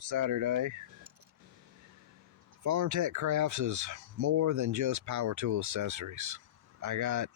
Saturday. FarmTech Crafts is more than just power tool accessories. I got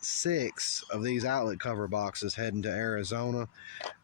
6 of these outlet cover boxes heading to Arizona.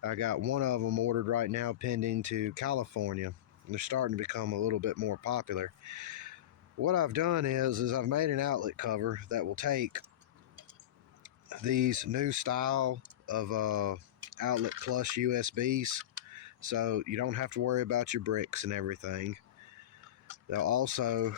I got one of them ordered right now, pending to California. They're starting to become a little bit more popular. What I've done is I've made an outlet cover that will take these new style of outlet plus USBs, so you don't have to worry about your bricks and everything. They'll also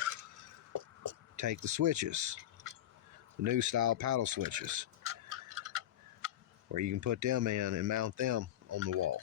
take the switches, the new style paddle switches, where you can put them in and mount them on the wall.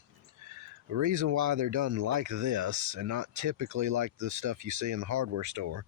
The reason why they're done like this and not typically like the stuff you see in the hardware store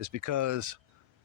is because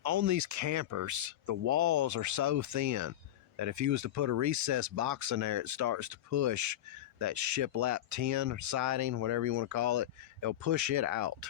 on these campers, the walls are so thin that if you was to put a recessed box in there, it starts to push that shiplap tin siding, whatever you want to call it, it'll push it out.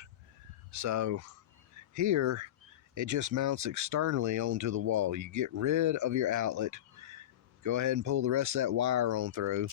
So here, it just mounts externally onto the wall. You get rid of your outlet, go ahead and pull the rest of that wire on through.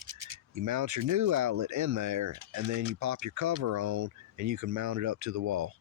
You mount your new outlet in there, and then you pop your cover on, and you can mount it up to the wall.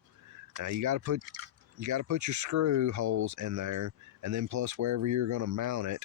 Now you got to put your screw holes in there, and then plus wherever you're going to mount it,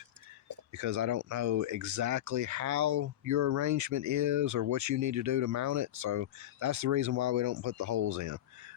because I don't know exactly how your arrangement is or what you need to do to mount it. So that's the reason why we don't put the holes in.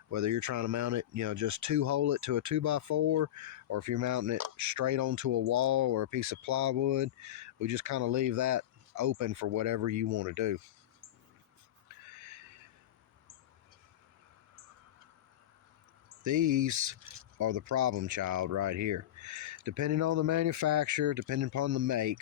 Whether you're trying to mount it, just 2-hole it to a 2x4, or if you're mounting it straight onto a wall or a piece of plywood, we just kind of leave that open for whatever you want to do. These are the problem child right here. Depending on the manufacturer, depending upon the make,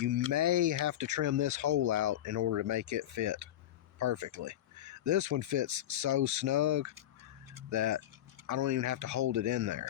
you may have to trim this hole out in order to make it fit perfectly. This one fits so snug that I don't even have to hold it in there.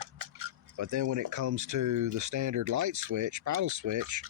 But then when it comes to the standard light switch, paddle switch,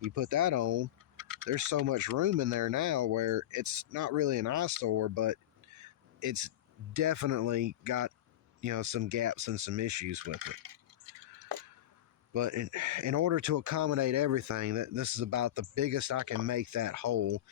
you put that on, there's so much room in there now where it's not really an eyesore, but it's definitely got, some gaps and some issues with it. But in order to accommodate everything, this is about the biggest I can make that hole,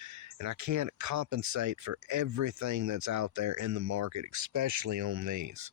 and I can't compensate for everything that's out there in the market, especially on these.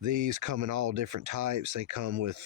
These come in all different types. They come with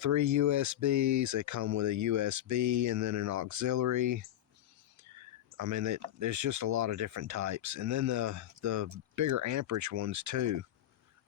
3 USBs, they come with a USB and then an auxiliary. I mean, there's just a lot of different types. And then the bigger amperage ones too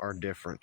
are different.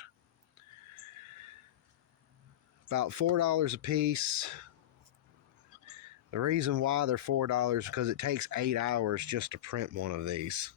About $4 a piece. The reason why they're $4 is because it takes 8 hours just to print one of these.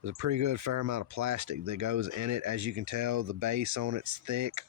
There's a pretty good fair amount of plastic that goes in it. As you can tell, the base on it's thick.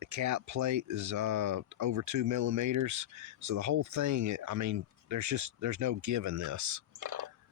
The cap plate is over 2 millimeters. So the whole thing, I mean, there's no give in this.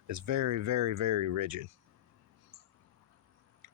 It's very, very, very rigid.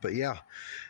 But yeah,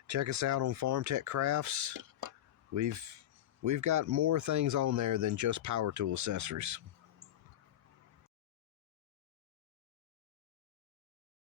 check us out on FarmTech Crafts. We've got more things on there than just power tool accessories.